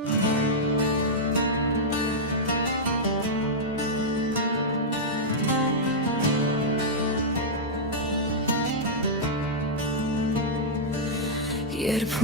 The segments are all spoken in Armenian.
Երբ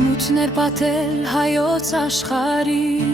մութներ պատել հայոց աշխարհին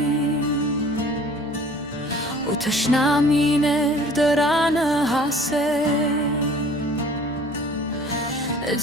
ու թշնամիներ դրանը հասել,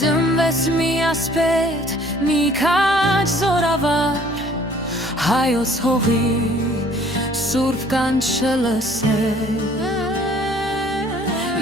դմվեց մի ասպետ, մի քաջ զորավար, հայոց հողի սուրբ կանչը լսել։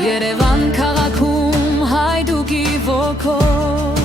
Երևան քաղաքում հայդուկի ոգով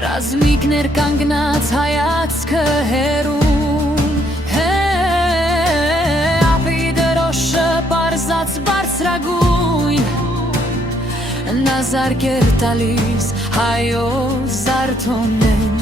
ռազմիկներ կանգնած հայացքը հեռուն, ափի դրոշը պարզած բարձրագույն, նա զարկեր տալիս հայոց զարթոնեն,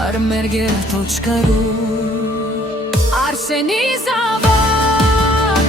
արմերգեր թոչկարու Արսենի զավակ,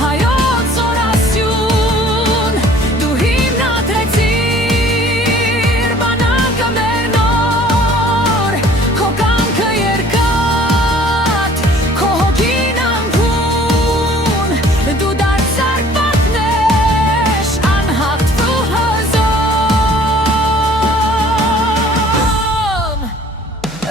հայոց զորասյուն, դու հիմնադրեցիր բանակը մեր նոր, քո կամքը երկաթ, քո հոգին անկուն, դու դարձար պատնեշ, անհաղթվու հզոր,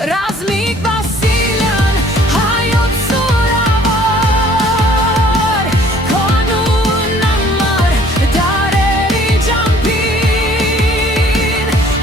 ռազմիկ Վասիլյան, հայոց զորավար, քո անունն համար դարերի ջամփին,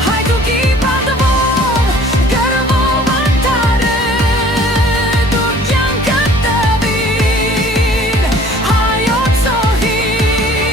հայդուկի պատվով կռվող անտառը, դու կյանքը տվիր հայոց հողին,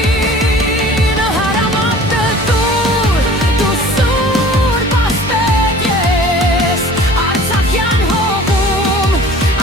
հարամատը դու սուրբ ասպետ ես, Արցախյան հողում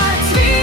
արծվի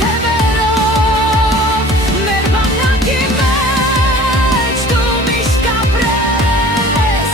թևերով, մեր բանակի մեջ դու միշտ կապրես,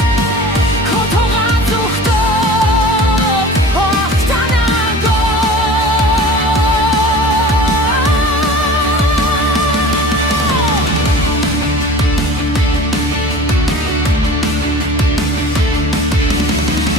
քո թողած ուխտով, հաղթանակով։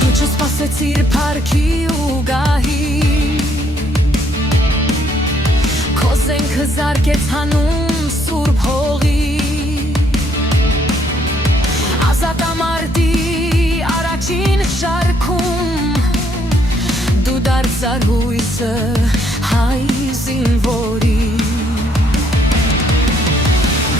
Դու չսպասեցիր փառքի ու գահի, քո զենքը զարկեց հանուն սուրբ հողի, ազատամարտի առաջին շարքում, դու դարձար հույսը հայ զինվորի,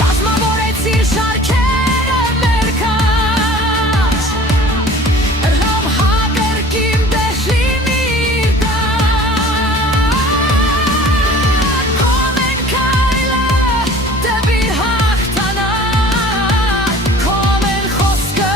կազմավորեցիր շարքերը մեր քաջ, Լավ հակերկիմ դեշլիմիր դար, քո մեն քայլը դեպիր հաղթանակ, քո մեն խոսքը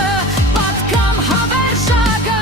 պատկամ հավերժակը,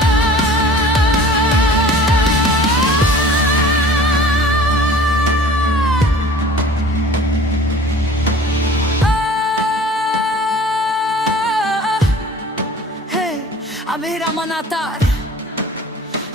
ամենամանատար,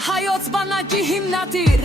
հայոց բանակի հիմնադիր,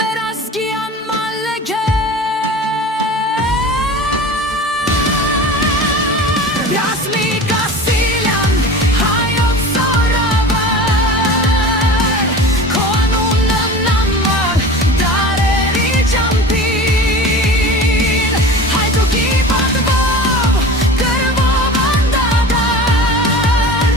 մեր ազգի